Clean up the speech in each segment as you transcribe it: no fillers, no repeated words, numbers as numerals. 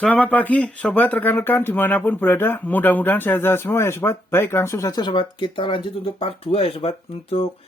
Selamat pagi sobat, rekan-rekan dimanapun berada. Mudah-mudahan sehat-sehat semua ya sobat. Baik, langsung saja sobat, kita lanjut untuk part 2 ya sobat. Untuk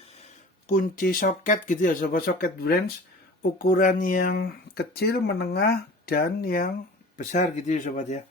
kunci soket gitu ya sobat, soket branch ukuran yang kecil, menengah, dan yang besar gitu ya sobat ya.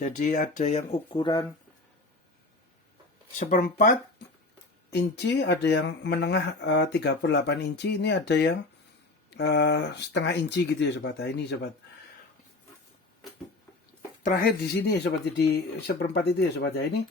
Jadi ada yang ukuran 1/4 inci, ada yang menengah 38 inci, ini ada yang setengah inci gitu ya sobat. Nah, ini sobat. Terakhir di sini ya sobat, di 1/4 itu ya sobat ya. Ini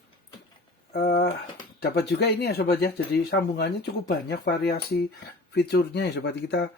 dapat juga ini ya sobat ya. Jadi sambungannya cukup banyak, variasi fiturnya ya sobat. Kita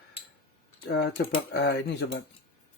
coba ini sobat.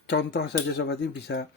Contoh saja sobat, ini bisa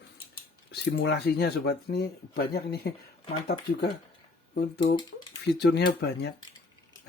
simulasinya sobat. Ini banyak, ini mantap juga untuk fiturnya banyak.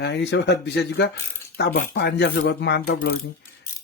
Nah ini sobat, bisa juga tambah panjang sobat, mantap loh ini.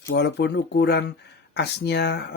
Walaupun ukuran asnya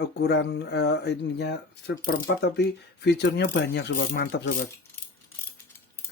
ukuran ininya 1/4, tapi fiturnya banyak sobat, mantap sobat.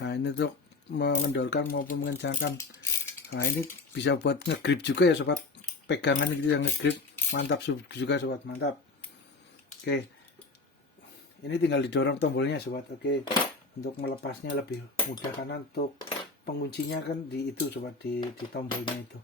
Nah ini untuk mengendorkan maupun mengencangkan. Nah ini bisa buat ngegrip juga ya sobat, pegangan gitu yang ngegrip, mantap juga sobat, mantap. Oke, ini tinggal didorong tombolnya sobat. Oke, untuk melepasnya lebih mudah karena untuk penguncinya kan di itu sobat, di tombolnya itu.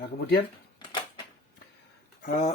Nah kemudian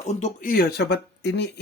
untuk iya sobat, ini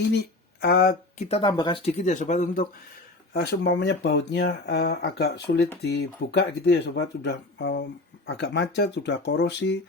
kita tambahkan sedikit ya sobat, untuk seumpamanya bautnya agak sulit dibuka gitu ya sobat, sudah agak macet, sudah korosi,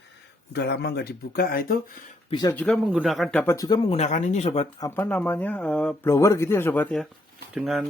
udah lama nggak dibuka. Nah, itu bisa juga dapat juga menggunakan ini sobat, blower gitu ya sobat ya, dengan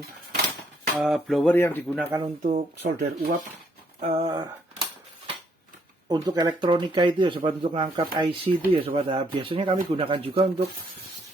blower yang digunakan untuk solder uap untuk elektronika itu ya sobat, untuk ngangkat IC itu ya sobat. Nah, biasanya kami gunakan juga untuk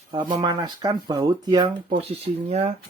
memanaskan baut yang posisinya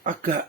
agak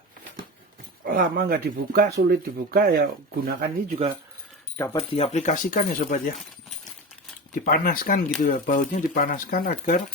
lama nggak dibuka, sulit dibuka ya, gunakan ini juga dapat diaplikasikan ya sobat ya. Dipanaskan gitu ya, bautnya dipanaskan agar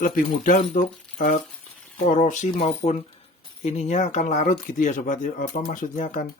lebih mudah untuk korosi maupun ininya akan larut gitu ya sobat. Maksudnya akan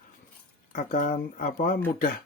mudah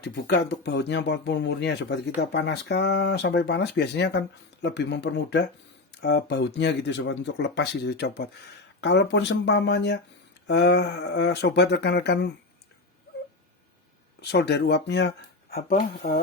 dibuka untuk bautnya maupun murnya sobat. Kita panaskan sampai panas, biasanya akan lebih mempermudah bautnya gitu sobat, untuk lepas gitu copot. Kalaupun sempamanya sobat, rekan-rekan solder uapnya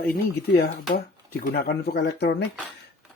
ini gitu ya, digunakan untuk elektronik,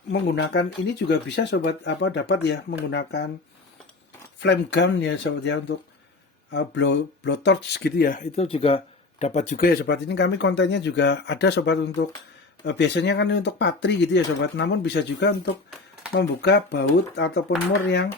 menggunakan ini juga bisa sobat, dapat ya menggunakan flame gun ya sobat ya, untuk blow torch gitu ya, itu juga dapat juga ya sobat. Ini kami kontennya juga ada sobat, untuk biasanya kan ini untuk patri gitu ya sobat, namun bisa juga untuk membuka baut ataupun mur yang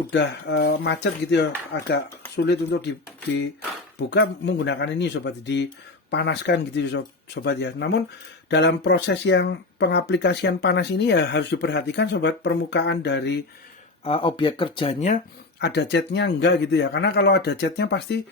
udah macet gitu ya, agak sulit untuk dibuka, menggunakan ini sobat, dipanaskan gitu sobat ya. Namun dalam proses yang pengaplikasian panas ini ya harus diperhatikan sobat, permukaan dari objek kerjanya ada catnya enggak gitu ya, karena kalau ada catnya pasti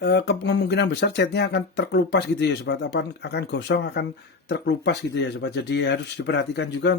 kemungkinan besar catnya akan terkelupas gitu ya sobat, akan gosong, akan terkelupas gitu ya sobat. Jadi harus diperhatikan juga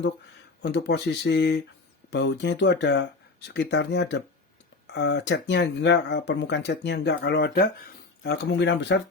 untuk posisi bautnya itu ada sekitarnya ada catnya enggak, permukaan catnya enggak. Kalau ada, kemungkinan besar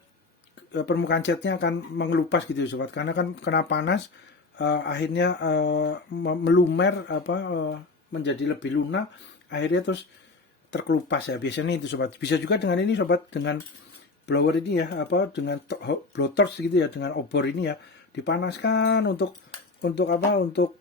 permukaan catnya akan mengelupas gitu ya sobat, karena kan kena panas, akhirnya melumer menjadi lebih lunak, akhirnya terus terkelupas ya, biasanya itu sobat. Bisa juga dengan ini sobat, dengan blower ini ya, dengan blow torch gitu ya, dengan obor ini ya, dipanaskan untuk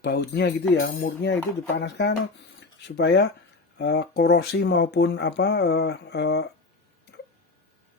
bautnya gitu ya, murnya itu dipanaskan supaya korosi maupun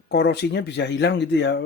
korosinya bisa hilang gitu ya,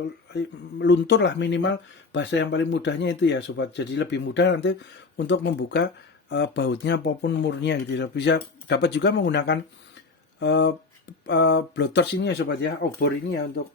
luntur lah minimal, bahasa yang paling mudahnya itu ya sobat. Jadi lebih mudah nanti untuk membuka bautnya maupun murnya gitu ya. Bisa dapat juga menggunakan blow torch ini ya sobat ya, obor ini ya, untuk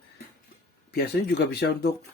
biasanya juga bisa untuk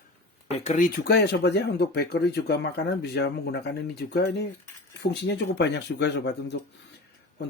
bakery juga ya sobat ya, untuk bakery juga makanan bisa menggunakan ini juga. Ini fungsinya cukup banyak juga sobat, untuk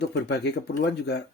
berbagai keperluan juga,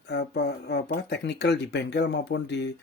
technical di bengkel maupun di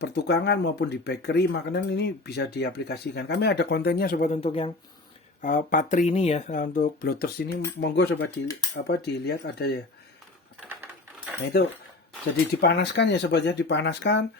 pertukangan maupun di bakery makanan, ini bisa diaplikasikan. Kami ada kontennya sobat untuk yang patri ini ya, untuk blow torch ini, monggo sobat dilihat ada ya. Nah itu jadi dipanaskan ya sobat ya, dipanaskan.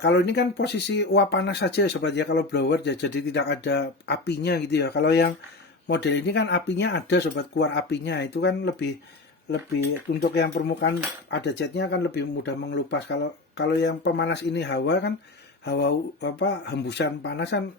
Kalau ini kan posisi uap panas saja ya sobat ya, kalau blower ya, jadi tidak ada apinya gitu ya. Kalau yang model ini kan apinya ada sobat, keluar apinya itu kan lebih lebih untuk yang permukaan ada jetnya kan lebih mudah mengelupas. Kalau kalau yang pemanas ini hawa kan, hawa apa hembusan panas kan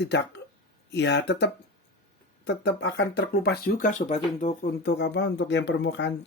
tidak, ya tetap tetap akan terkelupas juga sobat, untuk apa, untuk yang permukaan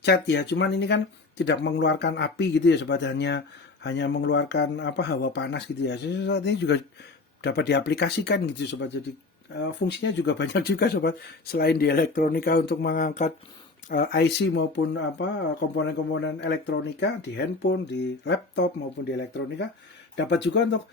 cat ya. Cuman ini kan tidak mengeluarkan api gitu ya sobat, hanya hanya mengeluarkan apa, hawa panas gitu ya. Jadi saat ini juga dapat diaplikasikan gitu sobat. Jadi fungsinya juga banyak juga sobat, selain di elektronika untuk mengangkat IC maupun apa komponen-komponen elektronika di handphone, di laptop maupun di elektronika, dapat juga untuk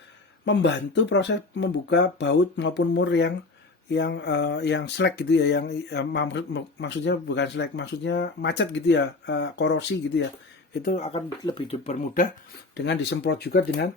membantu proses membuka baut maupun mur yang slack gitu ya, yang maksudnya bukan slack, maksudnya macet gitu ya, korosi gitu ya. Itu akan lebih dipermudah dengan disemprot juga dengan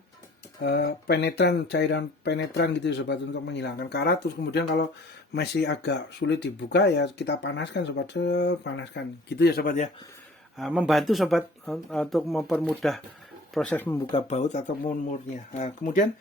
penetran, cairan penetran gitu ya, sobat, untuk menghilangkan karat. Terus kemudian kalau masih agak sulit dibuka ya kita panaskan sobat, panaskan gitu ya sobat ya. Membantu sobat untuk mempermudah proses membuka baut atau murnya. Kemudian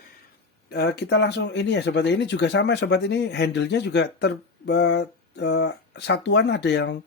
kita langsung ini ya sobat, ini juga sama sobat, ini handle-nya juga satuan, ada yang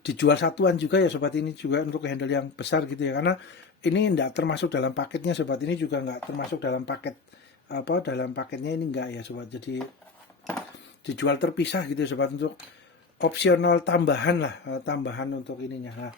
dijual satuan juga ya sobat, ini juga untuk handle yang besar gitu ya, karena ini enggak termasuk dalam paketnya sobat, ini juga enggak termasuk dalam paket apa, dalam paketnya ini enggak ya sobat, jadi dijual terpisah gitu ya sobat, untuk opsional tambahan lah, tambahan untuk ininya.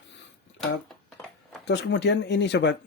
Terus kemudian ini sobat,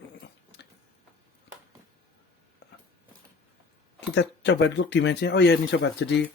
kita coba untuk dimensinya. Oh ya ini sobat, jadi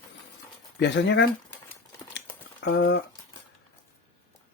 biasanya kan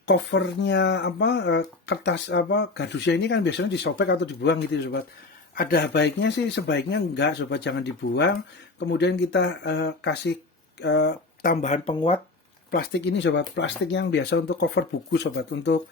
covernya apa, kertas apa gardusnya ini kan biasanya disobek atau dibuang gitu ya sobat. Ada baiknya sih, sebaiknya enggak sobat, jangan dibuang. Kemudian kita kasih tambahan penguat plastik ini sobat, plastik yang biasa untuk cover buku sobat, untuk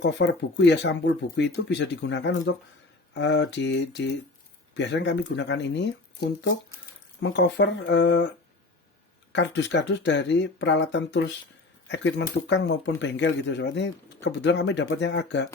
cover buku ya, sampul buku itu bisa digunakan untuk biasanya kami gunakan ini untuk mengcover kardus-kardus dari peralatan tools equipment tukang maupun bengkel gitu sobat. Ini kebetulan kami dapat yang agak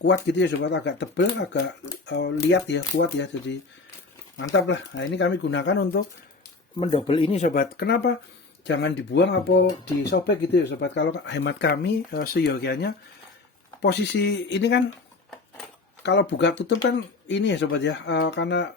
kuat gitu ya sobat, agak tebel, agak liat ya, kuat ya, jadi mantap lah. Nah ini kami gunakan untuk mendobel ini sobat. Kenapa jangan dibuang atau disobek gitu ya sobat? Kalau hemat kami seyogianya, posisi ini kan kalau buka tutup kan ini ya sobat ya, karena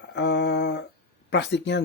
plastiknya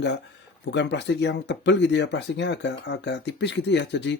bukan plastik yang tebel gitu ya, plastiknya agak tipis gitu ya, jadi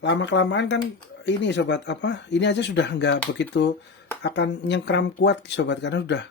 lama kelamaan kan ini sobat, apa ini aja sudah nggak begitu akan nyengkram kuat sobat, karena sudah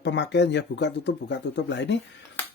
pemakaian ya, buka tutup lah. Ini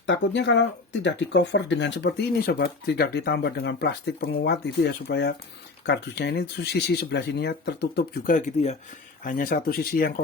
takutnya kalau tidak di cover dengan seperti ini sobat, tidak ditambah dengan plastik penguat itu ya, supaya kardusnya ini sisi sebelah sininya tertutup juga gitu ya, hanya satu sisi yang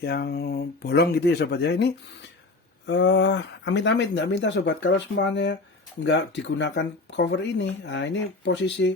yang bolong gitu ya sobat ya. Ini amit-amit nggak minta sobat kalau semuanya nggak digunakan cover ini. Nah ini posisi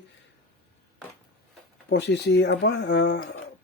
apa,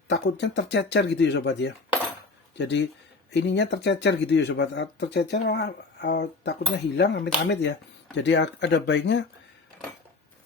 takutnya tercecer gitu ya sobat ya, jadi ininya tercecer gitu ya sobat, tercecer takutnya hilang amit-amit ya. Jadi ada baiknya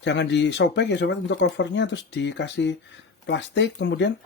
jangan disobek ya sobat untuk covernya, terus dikasih plastik, kemudian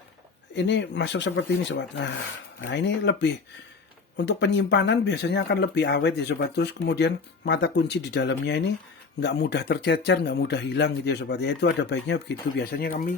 ini masuk seperti ini sobat. Nah ini lebih untuk penyimpanan, biasanya akan lebih awet ya sobat. Terus kemudian mata kunci di dalamnya ini nggak mudah tercecer, nggak mudah hilang gitu ya sobat ya. Itu ada baiknya begitu. Biasanya kami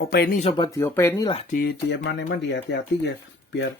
openi sobat, diopeni lah, di eman-eman, di hati-hati ya, biar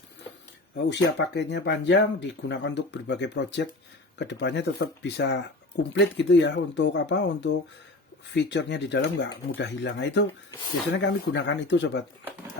usia pakainya panjang, digunakan untuk berbagai project kedepannya tetap bisa komplit gitu ya, untuk apa, untuk fiturnya di dalam nggak mudah hilang. Nah, itu biasanya kami gunakan itu sobat.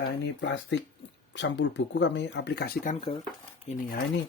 Ini plastik sampul buku kami aplikasikan ke ini ya, ini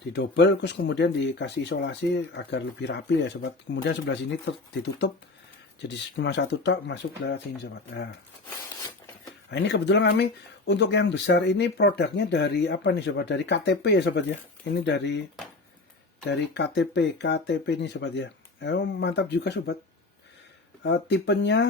didobel terus kemudian dikasih isolasi agar lebih rapi ya sobat. Kemudian sebelah sini ditutup, jadi cuma satu tok masuk ke sini sobat. Nah ini kebetulan kami untuk yang besar ini produknya dari apa nih sobat, dari KTP ya sobat ya. Ini dari KTP ini sobat ya. Mantap juga sobat. Tipenya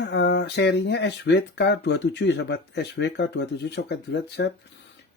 serinya SWK27 ya sobat, SWK27 socket duet set.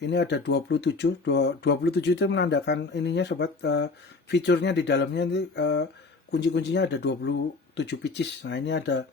Ini ada 27 itu menandakan ininya sobat, fiturnya di dalamnya ini kunci-kuncinya ada 27 pieces. Nah ini ada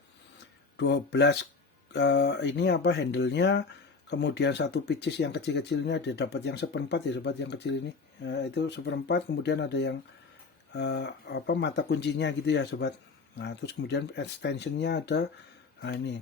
12 ini apa, handle-nya, kemudian satu pieces yang kecil-kecilnya ada dapat yang seperempat ya sobat, yang kecil ini itu seperempat, kemudian ada yang mata kuncinya gitu ya sobat. Nah terus kemudian extensionnya ada, nah ini.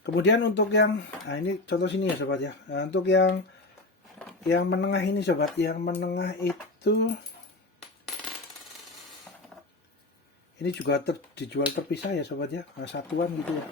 Kemudian untuk yang, nah ini contoh sini ya sobat ya. Nah, untuk yang menengah ini sobat, yang menengah itu ini juga dijual terpisah ya sobat ya, satuan gitu ya.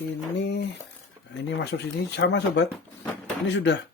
Nah, ini masuk sini sama sobat. Ini sudah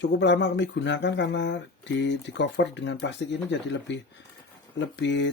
cukup lama kami gunakan karena di cover dengan plastik ini jadi lebih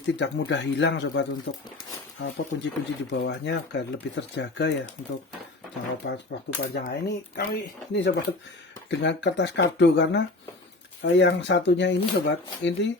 tidak mudah hilang sobat, untuk kunci-kunci di bawahnya agar lebih terjaga ya untuk jangka waktu panjang. Nah, ini sobat dengan kertas kado, karena yang satunya ini sobat, ini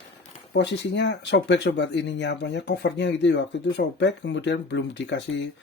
posisinya sobek sobat, ininya covernya gitu ya, waktu itu sobek, kemudian belum dikasih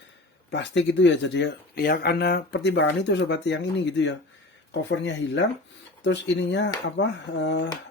plastik gitu ya, jadi yang karena pertimbangan itu sobat, yang ini gitu ya, covernya hilang, terus ininya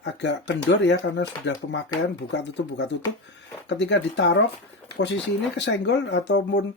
agak kendor ya karena sudah pemakaian buka tutup, ketika ditaruh posisi ini kesenggol ataupun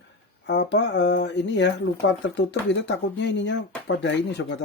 ini ya lupa tertutup itu, takutnya ininya pada ini sobat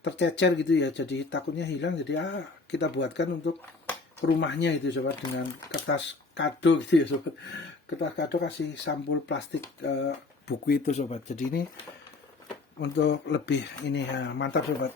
tercecer gitu ya, jadi takutnya hilang. Jadi kita buatkan untuk rumahnya gitu sobat dengan kertas kado gitu ya sobat, kertas kado kasih sampul plastik buku itu sobat. Jadi ini untuk lebih ini mantap sobat.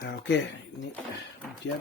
Nah, oke, ini kemudian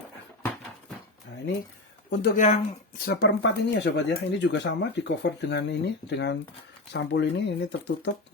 ini untuk yang seperempat ini ya sobat ya, ini juga sama di cover dengan ini, dengan sampul ini tertutup,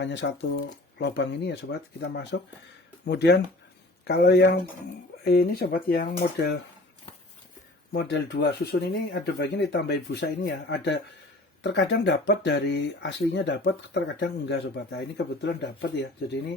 hanya satu lubang ini ya sobat, kita masuk. Kemudian kalau yang ini sobat, yang model 2 susun ini ada bagian ditambahin busa ini ya, ada terkadang dapat dari aslinya, dapat terkadang enggak sobat. Nah ini kebetulan dapat ya, jadi ini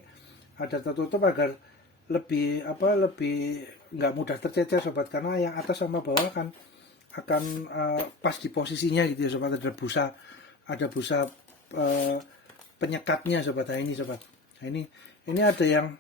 ada tertutup agar lebih nggak mudah tercecer sobat, karena yang atas sama bawah akan pas di posisinya gitu ya sobat, ada busa penyekatnya sobat. Nah ini sobat, nah ini ada yang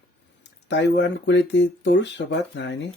Taiwan Quality Tools sobat. Nah ini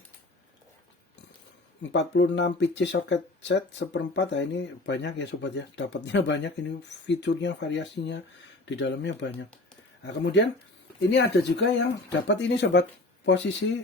46 pieces socket set seperempat. Nah ini banyak ya sobat ya, dapatnya banyak, ini fiturnya variasinya di dalamnya banyak. Nah kemudian ini ada juga yang dapat ini sobat, posisi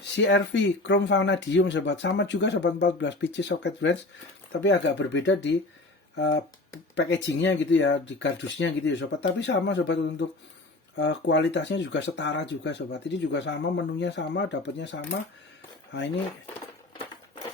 CRV Chrome Vanadium sobat, sama juga sobat, 14 pieces socket branch, tapi agak berbeda di packagingnya gitu ya, di kardusnya gitu ya sobat, tapi sama sobat, untuk kualitasnya juga setara juga sobat. Ini juga sama, menunya sama, dapatnya sama. Nah ini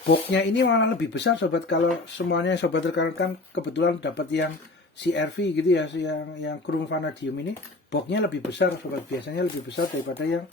boxnya ini malah lebih besar sobat, kalau semuanya sobat rekan-rekan kebetulan dapat yang CRV gitu ya, yang Chrome Vanadium ini boxnya lebih besar sobat, biasanya lebih besar daripada yang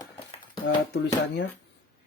tulisannya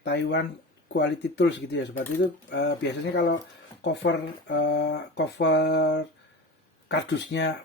Taiwan Quality Tools gitu ya sobat. Itu biasanya kalau cover kardusnya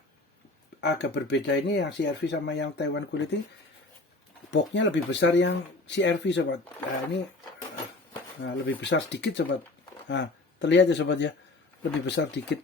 agak berbeda, ini yang CRV sama yang Taiwan Quality boxnya lebih besar yang CRV sobat. Nah ini lebih besar sedikit sobat, nah terlihat ya sobat ya, lebih besar dikit.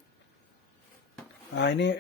Nah ini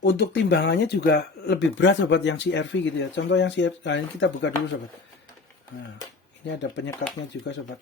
untuk timbangannya juga lebih berat sobat yang CRV gitu ya. Contoh yang CRV, nah ini kita buka dulu sobat. Nah ini ada penyekatnya juga sobat,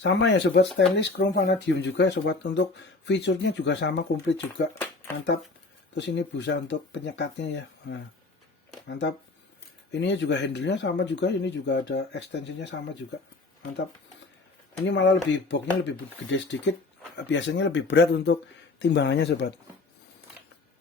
sama ya sobat, stainless chrome vanadium juga sobat, untuk fiturnya juga sama, komplit juga, mantap. Terus ini busa untuk penyekatnya ya, nah, mantap. Ini juga handle-nya sama juga, ini juga ada extensionnya sama juga, mantap. Ini malah boxnya lebih gede sedikit, biasanya lebih berat untuk timbangannya sobat.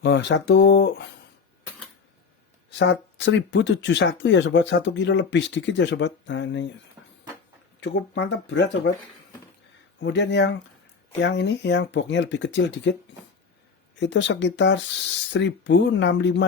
1071 ya sobat, 1 kilo lebih sedikit ya sobat. Nah ini cukup mantap, berat sobat. Kemudian yang ini, yang boxnya lebih kecil dikit, itu sekitar 1065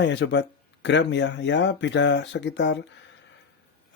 ya sobat, gram ya, beda sekitar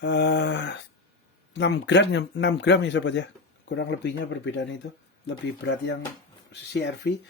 6 gram ya sobat ya, kurang lebihnya perbedaan itu, lebih berat yang CRV.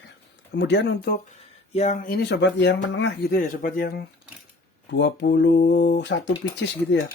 Kemudian untuk yang ini sobat, yang menengah gitu ya sobat, yang 21 pieces gitu ya,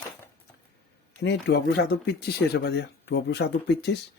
ini 21 pieces ya sobat ya, 21 pieces.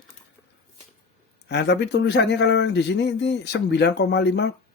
Nah tapi tulisannya kalau yang di sini ini 9,5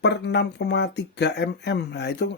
per 6,3 mm. Nah itu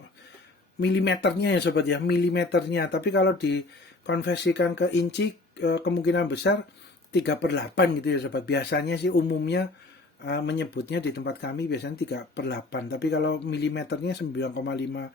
milimeternya ya sobat ya, milimeternya. Tapi kalau di konversikan ke inci, kemungkinan besar 3/8 gitu ya sobat. Biasanya sih umumnya menyebutnya di tempat kami biasanya 3/8, tapi kalau milimeternya 9,5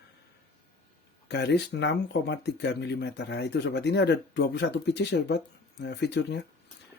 garis 6,3 mm. Nah itu sobat, ini ada 21 pieces ya sobat, fiturnya.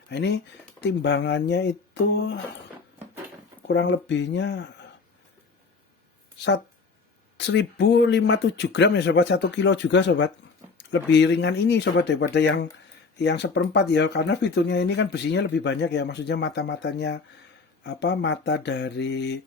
Nah ini timbangannya itu kurang lebihnya 1057 gram ya sobat, 1 kilo juga sobat. Lebih ringan ini sobat daripada yang seperempat ya, karena fiturnya ini kan besinya lebih banyak ya, maksudnya mata-matanya mata dari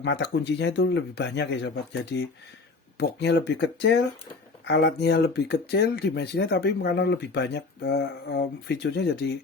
mata kuncinya itu lebih banyak ya sobat. Jadi boxnya lebih kecil, alatnya lebih kecil dimensinya, tapi karena lebih banyak fiturnya jadi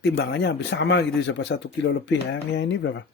timbangannya hampir sama gitu sobat, 1 kilo lebih ya. Yang ini berapa?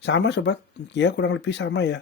Sama sobat, ya kurang lebih sama ya,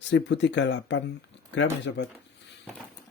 1038 gram ya sobat.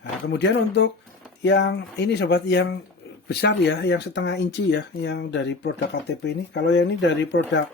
Nah, kemudian untuk yang ini sobat, yang besar ya, yang setengah inci ya, yang dari produk KTP ini. Kalau yang ini dari produk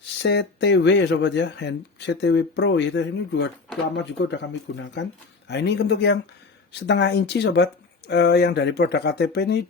CTW ya sobat ya, CTW Pro itu, ini juga lama juga udah kami gunakan. Nah ini untuk yang setengah inci sobat, yang dari produk KTP ini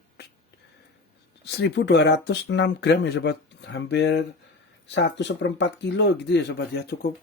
1206 gram ya sobat, hampir 1/4 kilo gitu ya sobat ya. Cukup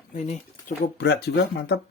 berat juga, mantap.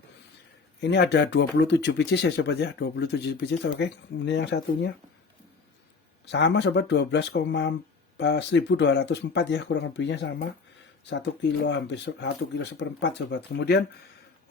Ini ada 27 pieces ya sobat ya, 27 pieces. Oke, ini yang satunya sama sobat, 12,1204 ya, kurang lebihnya sama, 1 kilo, hampir 1 kilo seperempat sobat. Kemudian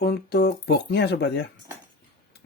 untuk boxnya sobat ya,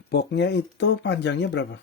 boxnya itu panjangnya berapa?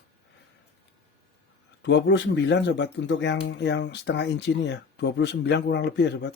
29 sobat, untuk yang setengah inci ini ya, 29 kurang lebih ya sobat.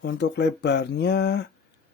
Untuk lebarnya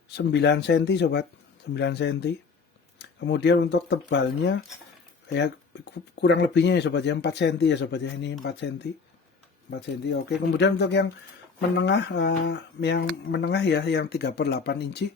9 cm sobat, 9 cm. Kemudian untuk tebalnya ya kurang lebihnya ya sobat ya, 4 cm ya sobat ya, ini 4 cm. 4 cm. Oke, kemudian untuk yang menengah ya, yang 3/8 inci,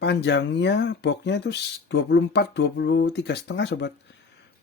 panjangnya boxnya itu 23 setengah sobat,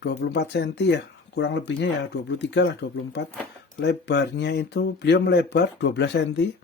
24 cm ya, kurang lebihnya ya 23 lah, 24. Lebarnya itu beliau melebar 12 cm.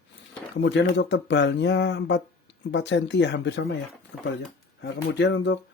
Kemudian untuk tebalnya 4 cm ya, hampir sama ya tebalnya. Nah, kemudian untuk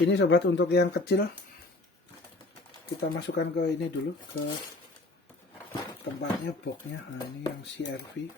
ini sobat, untuk yang kecil kita masukkan ke ini dulu, ke tempatnya boxnya. Nah ini yang CRV,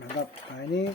mantap. Nah ini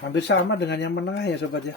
hampir sama dengan yang menengah ya sobat ya,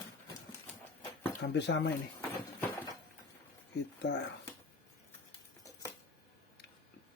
hampir sama ini. Kita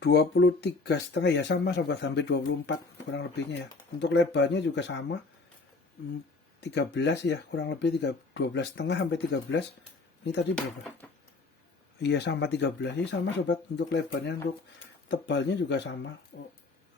23 setengah ya, sama sobat, hampir 24 kurang lebihnya ya. Untuk lebarnya juga sama, 13 ya, kurang lebih 12 setengah sampai 13. Ini tadi berapa? Iya sama 13, ini sama sobat. Untuk lebarnya, untuk tebalnya juga sama,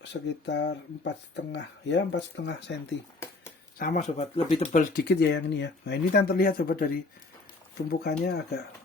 sekitar 4,5 ya, 4,5 cm. Sama sobat, lebih tebal sedikit ya yang ini ya. Nah ini kan terlihat sobat, dari tumpukannya agak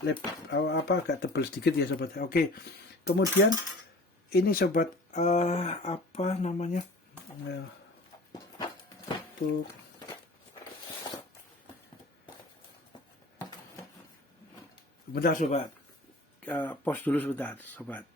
agak tebal sedikit ya sobat. Oke, kemudian ini sobat, apa namanya, untuk bentar sobat, pause dulu sebentar sobat,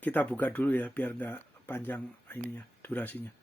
kita buka dulu ya biar nggak panjang ininya, durasinya.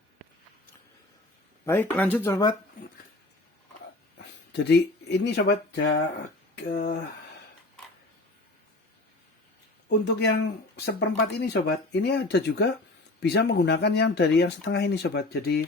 Baik, lanjut sobat. Jadi ini sobat untuk yang seperempat ini sobat, ini ada juga bisa menggunakan yang dari yang setengah ini sobat. Jadi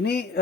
ini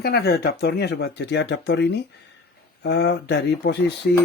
kan ada adaptornya sobat. Jadi adaptor ini dari posisi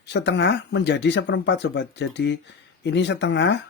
setengah menjadi seperempat sobat. Jadi ini setengah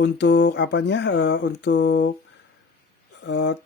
untuk untuk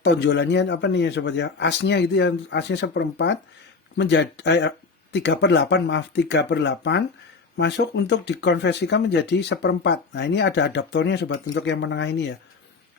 tonjolannya apa nih sobat ya, asnya gitu ya, asnya seperempat menjadi 3/8 maaf, 3/8 masuk untuk dikonversikan menjadi seperempat. Nah ini ada adaptornya sobat, untuk yang menengah ini ya.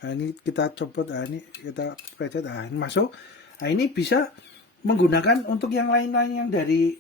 Nah ini kita copot, nah ini kita pencet, nah ini masuk. Nah ini bisa menggunakan untuk yang lain-lain yang dari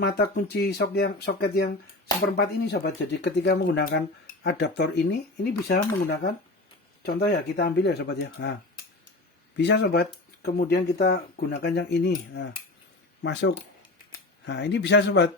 mata kunci soket yang seperempat ini sobat. Jadi ketika menggunakan adaptor ini bisa menggunakan, contoh ya, kita ambil ya sobat ya. Nah bisa sobat, kemudian kita gunakan yang ini, nah, masuk. Nah ini bisa sobat,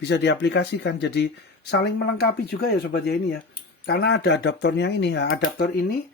bisa diaplikasikan, jadi saling melengkapi juga ya sobat ya ini ya, karena ada adaptornya ini. Nah, adaptor ini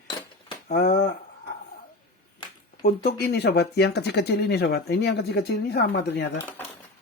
Untuk ini sobat, yang kecil-kecil ini sobat, ini yang kecil-kecil ini sama ternyata.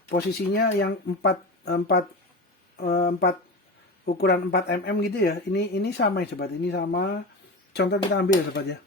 Posisinya yang 4 ukuran 4 mm gitu ya. Ini sama ya sobat, ini sama. Contoh kita ambil ya sobat ya.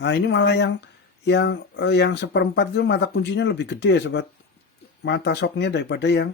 Nah, ini malah yang seperempat itu mata kuncinya lebih gede ya sobat. Mata shocknya daripada yang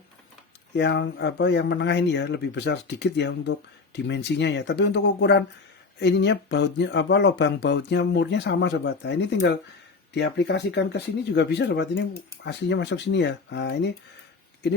menengah ini ya, lebih besar sedikit ya untuk dimensinya ya. Tapi untuk ukuran ininya bautnya lubang bautnya murnya sama sobat. Nah, ini tinggal diaplikasikan ke sini juga bisa sobat. Ini aslinya masuk sini ya. Nah, ini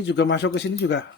juga masuk ke sini juga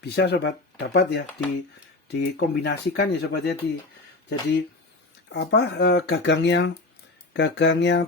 bisa sobat, dapat ya dikombinasikan ya sobat ya, jadi gagang yang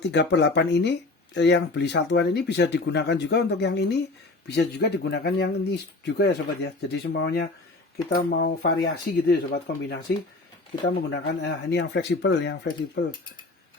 3/8 ini yang beli satuan ini bisa digunakan juga untuk yang ini, bisa juga digunakan yang ini juga ya sobat ya. Jadi semuanya kita mau variasi gitu ya sobat, kombinasi kita menggunakan ini yang fleksibel.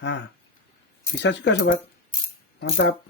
Nah, bisa juga sobat, mantap.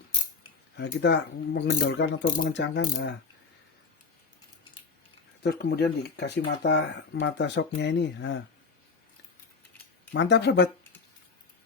Nah, kita mengendorkan atau mengencangkan. Nah, terus kemudian dikasih mata shocknya ini. Nah, mantap sobat,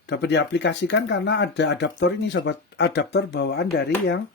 dapat diaplikasikan karena ada adaptor ini sobat, adaptor bawaan dari yang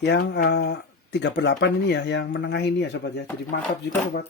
3/8 ini ya, yang menengah ini ya sobat ya. Jadi mantap juga sobat,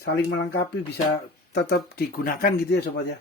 saling melengkapi, bisa tetap digunakan gitu ya sobat ya.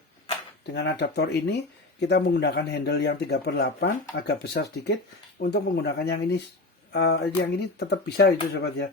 Dengan adaptor ini kita menggunakan handle yang 3/8 agak besar sedikit, untuk menggunakan yang ini tetap bisa itu sobat ya.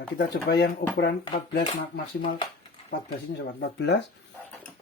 Nah, kita coba yang ukuran 14 maksimal 14 ini sobat, 14.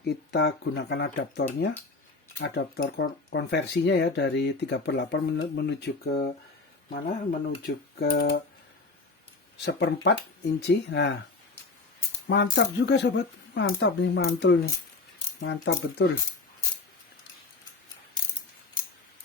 Kita gunakan adaptornya, adaptor konversinya ya, dari 3/8 menuju ke mana? Menuju ke 1/4 inci. Nah, mantap juga sobat, mantap nih, mantul nih, mantap betul,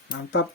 mantap.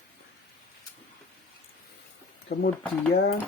Kemudian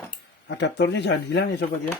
adaptornya jangan hilang ya sobat ya,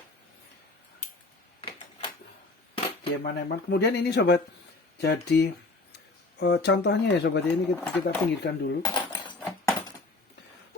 diaman-aman. Kemudian ini sobat, jadi contohnya ya sobat ya, ini kita pinggirkan dulu.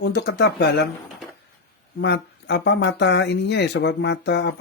Untuk ketebalan mata ininya ya sobat, mata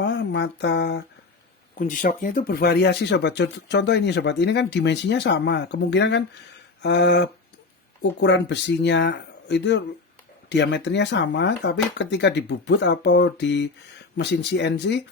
kunci shocknya itu bervariasi sobat. Contoh ini sobat, ini kan dimensinya sama, kemungkinan kan ukuran besinya itu diameternya sama, tapi ketika dibubut atau di mesin CNC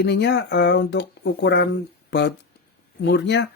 ininya untuk ukuran baut murnya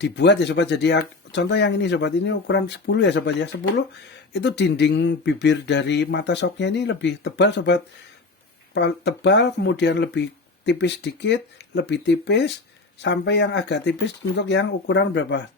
dibuat ya sobat. Jadi contoh yang ini sobat, ini ukuran 10 ya sobat ya, 10 itu dinding bibir dari mata shocknya ini lebih tebal sobat, tebal, kemudian lebih tipis sedikit, lebih tipis, sampai yang agak tipis untuk yang ukuran berapa,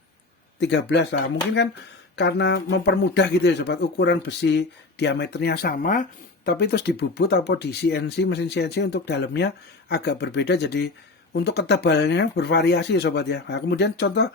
13 lah. Mungkin kan karena mempermudah gitu ya sobat, ukuran besi diameternya sama, tapi terus dibubut atau di CNC, mesin CNC untuk dalamnya agak berbeda, jadi untuk ketebalannya bervariasi ya sobat ya. Nah, kemudian contoh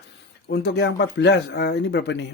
untuk yang 14, ini berapa nih,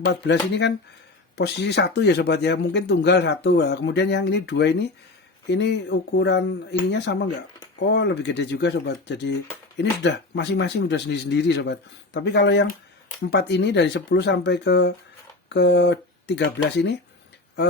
14 ini kan posisi 1 ya sobat ya, mungkin tunggal 1. Nah, kemudian yang ini 2 ini ukuran ininya sama enggak? Oh, lebih gede juga sobat. Jadi ini sudah masing-masing sudah sendiri-sendiri sobat. Tapi kalau yang 4 ini dari 10 sampai ke 13 ini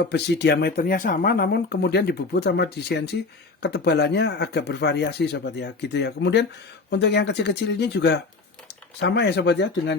besi diameternya sama, namun kemudian dibubut sama di CNC, ketebalannya agak bervariasi sobat ya, gitu ya. Kemudian untuk yang kecil-kecil ini juga sama ya sobat ya, dengan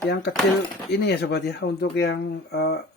yang kecil ini ya sobat ya, untuk yang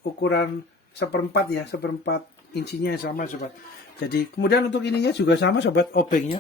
ukuran 1/4 ya, 1/4 incinya sama sobat. Jadi kemudian untuk ininya juga sama sobat, obengnya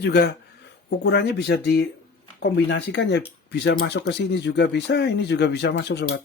juga ukurannya bisa dikombinasikan ya, bisa masuk ke sini juga bisa, ini juga bisa masuk sobat.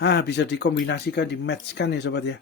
Bisa dikombinasikan, di-matchkan ya sobat ya.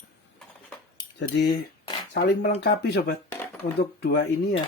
Jadi saling melengkapi sobat untuk dua ini ya,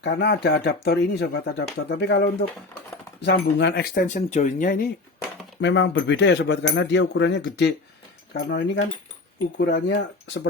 karena ada adaptor ini sobat, adaptor. Tapi kalau untuk sambungan extension jointnya ini memang berbeda ya sobat, karena dia ukurannya gede. Karena ini kan ukurannya seperti